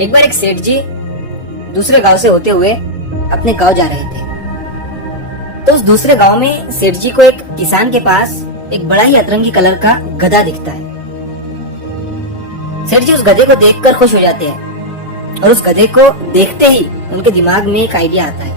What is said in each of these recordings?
एक बार एक सेठ जी दूसरे गांव से होते हुए अपने गांव जा रहे थे। तो उस दूसरे गांव में सेठ जी को एक किसान के पास एक बड़ा ही अतरंगी कलर का गधा दिखता है। सेठ जी उस गधे को देखकर खुश हो जाते हैं और उस गधे को देखते ही उनके दिमाग में एक आइडिया आता है।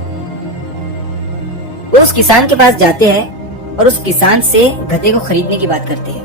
वो उस किसान के पास जाते हैं और उस किसान से गधे को खरीदने की बात करते हैं।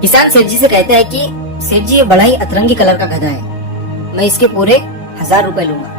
किसान सेठ जी से कहता है कि सेठ जी ये बड़ा ही अतरंगी कलर का गधा है, मैं इसके पूरे 1000 रुपए लूंगा।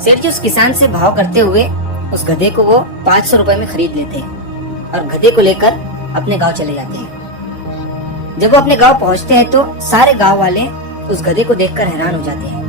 सेठ जी उस किसान से भाव करते हुए उस गधे को वो 500 रुपए में खरीद लेते हैं और गधे को लेकर अपने गांव चले जाते हैं। जब वो अपने गांव पहुंचते हैं तो सारे गांव वाले उस गधे को देखकर हैरान हो जाते हैं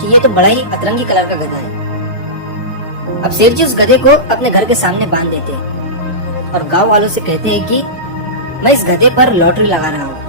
कि ये तो बड़ा ही अतरंगी कलर का गधा है। अब सेठ जी उस गधे को अपने घर के सामने बांध देते हैं और गांव वालों से कहते हैं कि मैं इस गधे पर लॉटरी लगा रहा हूँ।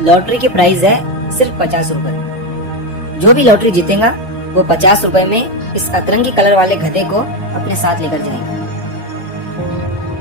लॉटरी की प्राइस है सिर्फ 50 रुपए। जो भी लॉटरी जीतेगा वो 50 रुपए में इस अतरंगी कलर वाले गधे को अपने साथ लेकर जाएगा।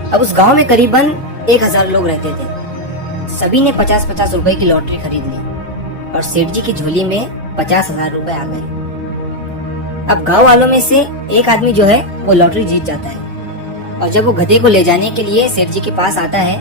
अब उस गांव में करीबन 1000 लोग रहते थे। सभी ने 50-50 रुपए की लॉटरी खरीद ली और सेठ जी की झोली में 50,000 रुपए आ गए। अब गांव वालों में से एक आदमी जो है वो लॉटरी जीत जाता है और जब वो गधे को ले जाने के लिए सेठ जी के पास आता है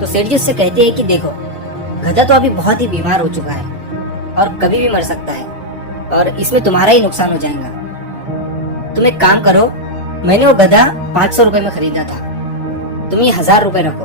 तो सेठ जी उससे कहते हैं कि देखो, गधा तो अभी बहुत ही बीमार हो चुका है और कभी भी मर सकता है और इसमें तुम्हारा ही नुकसान हो जाएगा। तुम एक काम करो, मैंने वो गधा 500 रुपए में खरीदा था, तुम ये 1000 रुपए रखो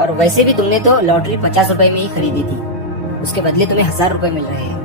और वैसे भी तुमने तो लॉटरी 50 रुपए में ही खरीदी थी, उसके बदले तुम्हें 1000 रुपए मिल रहे हैं।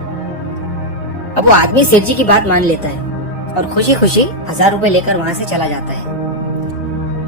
अब वो आदमी सेठ जी की बात मान लेता है और खुशी खुशी 1000 रुपए लेकर वहां से चला जाता है।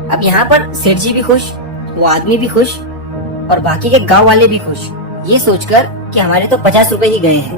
अब यहाँ पर सेठ जी भी खुश, वो आदमी भी खुश और बाकी के गांव वाले भी खुश, ये सोचकर कि हमारे तो 50 रुपए ही गए हैं।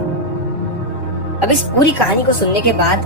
अब इस पूरी कहानी को सुनने के बाद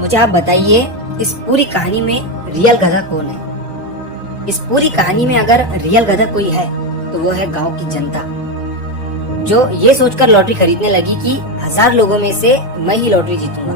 मुझे आप बताइए, इस पूरी कहानी में रियल गधा कौन है? इस पूरी कहानी में अगर रियल गधा कोई है तो वो है गांव की जनता, जो ये सोचकर लॉटरी खरीदने लगी कि 1000 लोगों में से मैं ही लॉटरी जीतूंगा।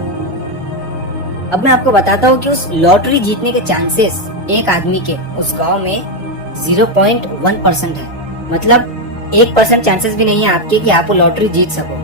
अब मैं आपको बताता हूँ कि उस लॉटरी जीतने के चांसेस एक आदमी के उस गांव में 0.1% है। मतलब 1% चांसेस भी नहीं है आपके कि आप वो लॉटरी जीत सको।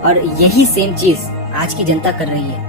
और यही सेम चीज आज की जनता कर रही है,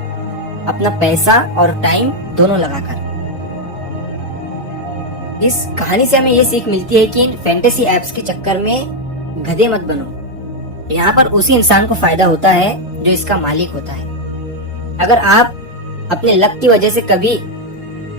अपना पैसा और टाइम दोनों लगाकर। इस कहानी से हमें ये सीख मिलती है कि इन फैंटेसी एप्स के चक्कर में गधे मत बनो। यहाँ पर उसी इंसान को फायदा होता है जो इसका मालिक होता है। अगर आप अपने लक की वजह से कभी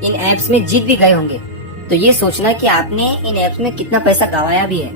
इन एप्स में जीत भी गए होंगे तो ये सोचना कि आपने इन एप्स में कितना पैसा गंवाया भी है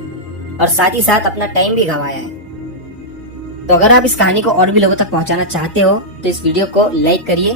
और साथ ही साथ अपना टाइम भी गंवाया है। तो अगर आप इस कहानी को और भी लोगों तक पहुंचाना चाहते हो तो इस वीडियो को लाइक करिए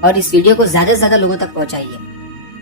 और इस वीडियो को ज्यादा से ज्यादा लोगों तक पहुंचाइए।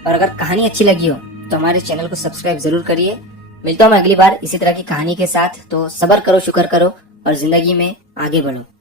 और अगर कहानी अच्छी लगी हो तो हमारे चैनल को सब्सक्राइब जरूर करिए। मिलता हूँ मैं अगली बार इसी तरह की कहानी के साथ। तो सब्र करो, शुक्र करो और जिंदगी में आगे बढ़ो।